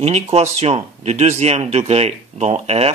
une équation de deuxième degré dans R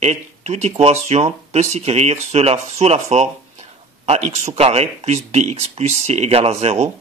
et toute équation peut s'écrire sous la forme ax au carré plus bx plus c égale à 0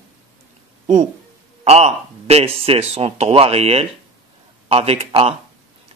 où a, b, c sont trois réels avec a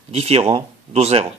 différent de 0.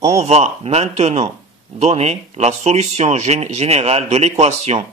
On va maintenant donner la solution générale de l'équation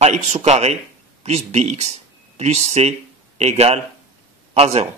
ax au carré plus bx plus c égale à 0.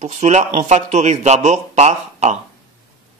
Pour cela, on factorise d'abord par a.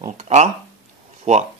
Donc a fois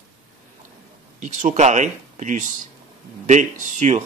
x au carré plus b sur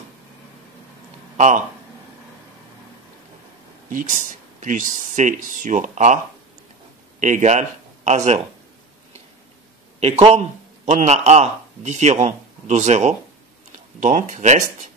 a x plus c sur a égale à 0. Et comme on a a différent de 0, donc reste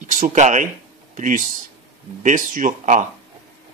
x au carré plus b sur a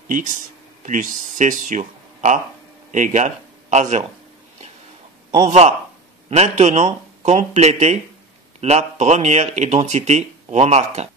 x plus c sur a égale à 0. On va maintenant compléter la première identité remarquable.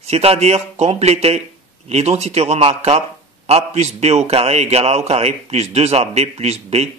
C'est-à-dire compléter l'identité remarquable a plus b au carré égale a au carré plus 2ab plus b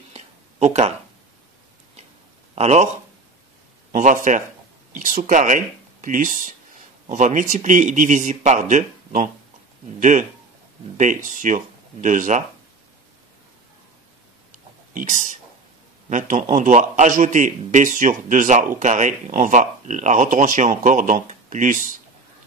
au carré. Alors, on va faire x au carré plus, on va multiplier et diviser par 2, donc 2b sur 2a x. Maintenant, on doit ajouter b sur 2a au carré, on va la retrancher encore, donc plus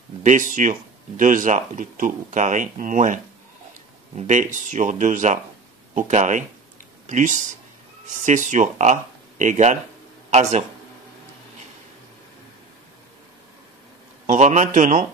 b sur 2a le tout au carré moins b sur 2a au carré plus c sur a égale à 0. On va maintenant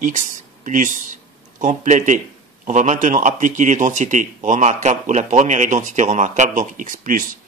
x plus compléter. On va maintenant appliquer l'identité remarquable ou la première identité remarquable, donc x plus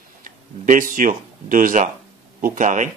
b sur 2a au carré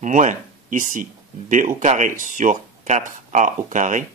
moins ici b au carré sur 4a au carré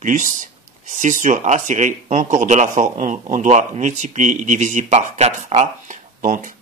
plus c sur a serait encore de la forme, on doit multiplier et diviser par 4a, donc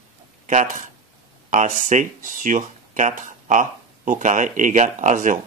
4ac sur 4a au carré égale à 0.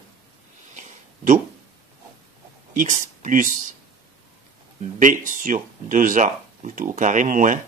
D'où x plus b sur 2a au carré moins,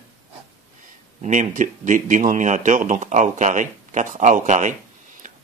même dénominateur, donc a au carré, 4a au carré,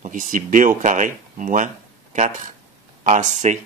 donc ici b au carré moins 4ac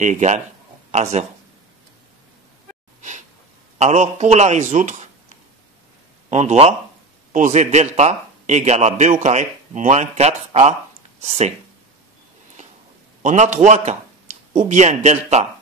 égale à 0. Alors pour la résoudre, on doit poser delta égale à b au carré moins 4ac. On a trois cas, ou bien delta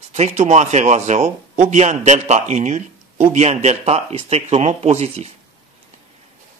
strictement inférieur à 0, ou bien delta est nul, ou bien delta est strictement positif.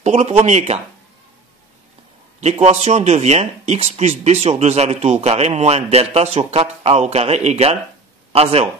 Pour le premier cas, l'équation devient x plus b sur 2a le tout au carré moins delta sur 4a au carré égale à 0.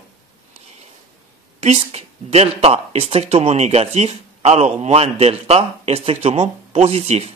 Puisque delta est strictement négatif, alors moins delta est strictement positif.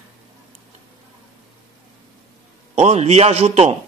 En lui ajoutant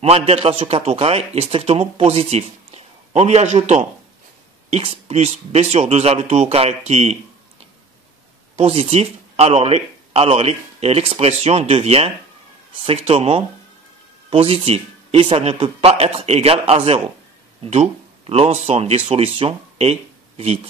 moins delta sur 4 au carré est strictement positif. En lui ajoutant x plus b sur 2a le tout au carré qui est positif, alors l'expression devient strictement positive. Et ça ne peut pas être égal à 0. D'où l'ensemble des solutions est vide.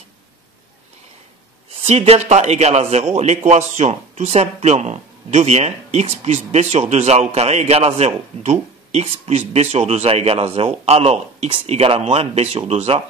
Si delta égale à 0, l'équation tout simplement devient x plus b sur 2a au carré égale à 0. D'où x plus b sur 2a égale à 0. Alors x égale à moins b sur 2a.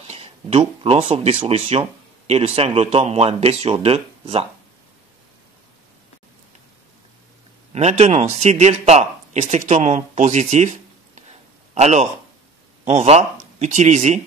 D'où l'ensemble des solutions est le singleton moins b sur 2a. Maintenant, si delta est strictement positif, alors on va utiliser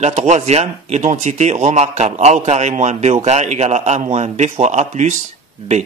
la troisième identité remarquable. A au carré moins b au carré égale à a moins b fois a plus b.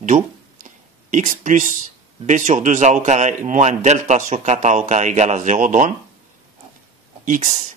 D'où x plus b sur 2a au carré moins delta sur 4a au carré égale à 0 donne x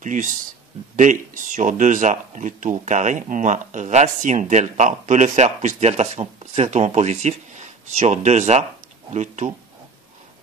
plus b sur 2a le tout au carré moins racine delta, on peut le faire plus delta c'est strictement positif, sur 2a le tout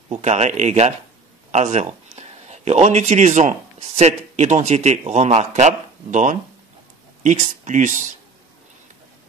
au carré égale à 0. Et en utilisant cette identité remarquable, donne x plus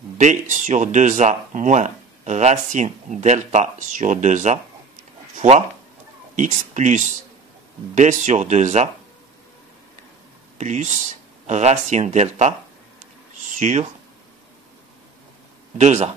b sur 2a moins racine delta sur 2a fois x plus b sur 2a plus racine delta sur 2a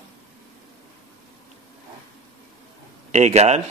égale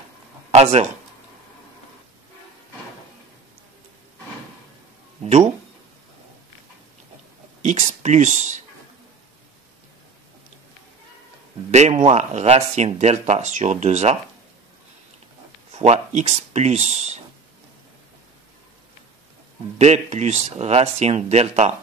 à 0. D'où x plus b moins racine delta sur 2a fois x plus b plus racine delta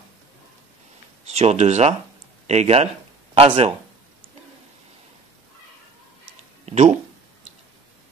sur 2a égale à 0. D'où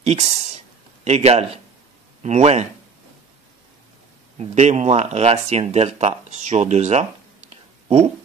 x égale moins b moins racine delta sur 2a ou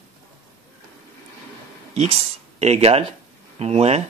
x égale moins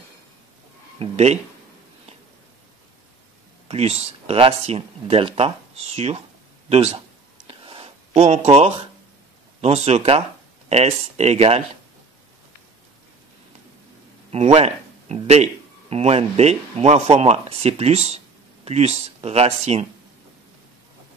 b plus racine delta sur 2a. Ou encore, dans ce cas, S égale moins b, moins fois moins, c'est plus racine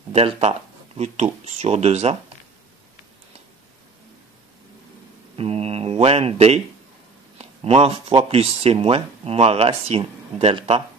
delta plutôt sur 2a, moins b, moins fois plus, c'est moins racine delta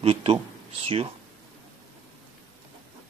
plutôt sur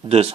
2a.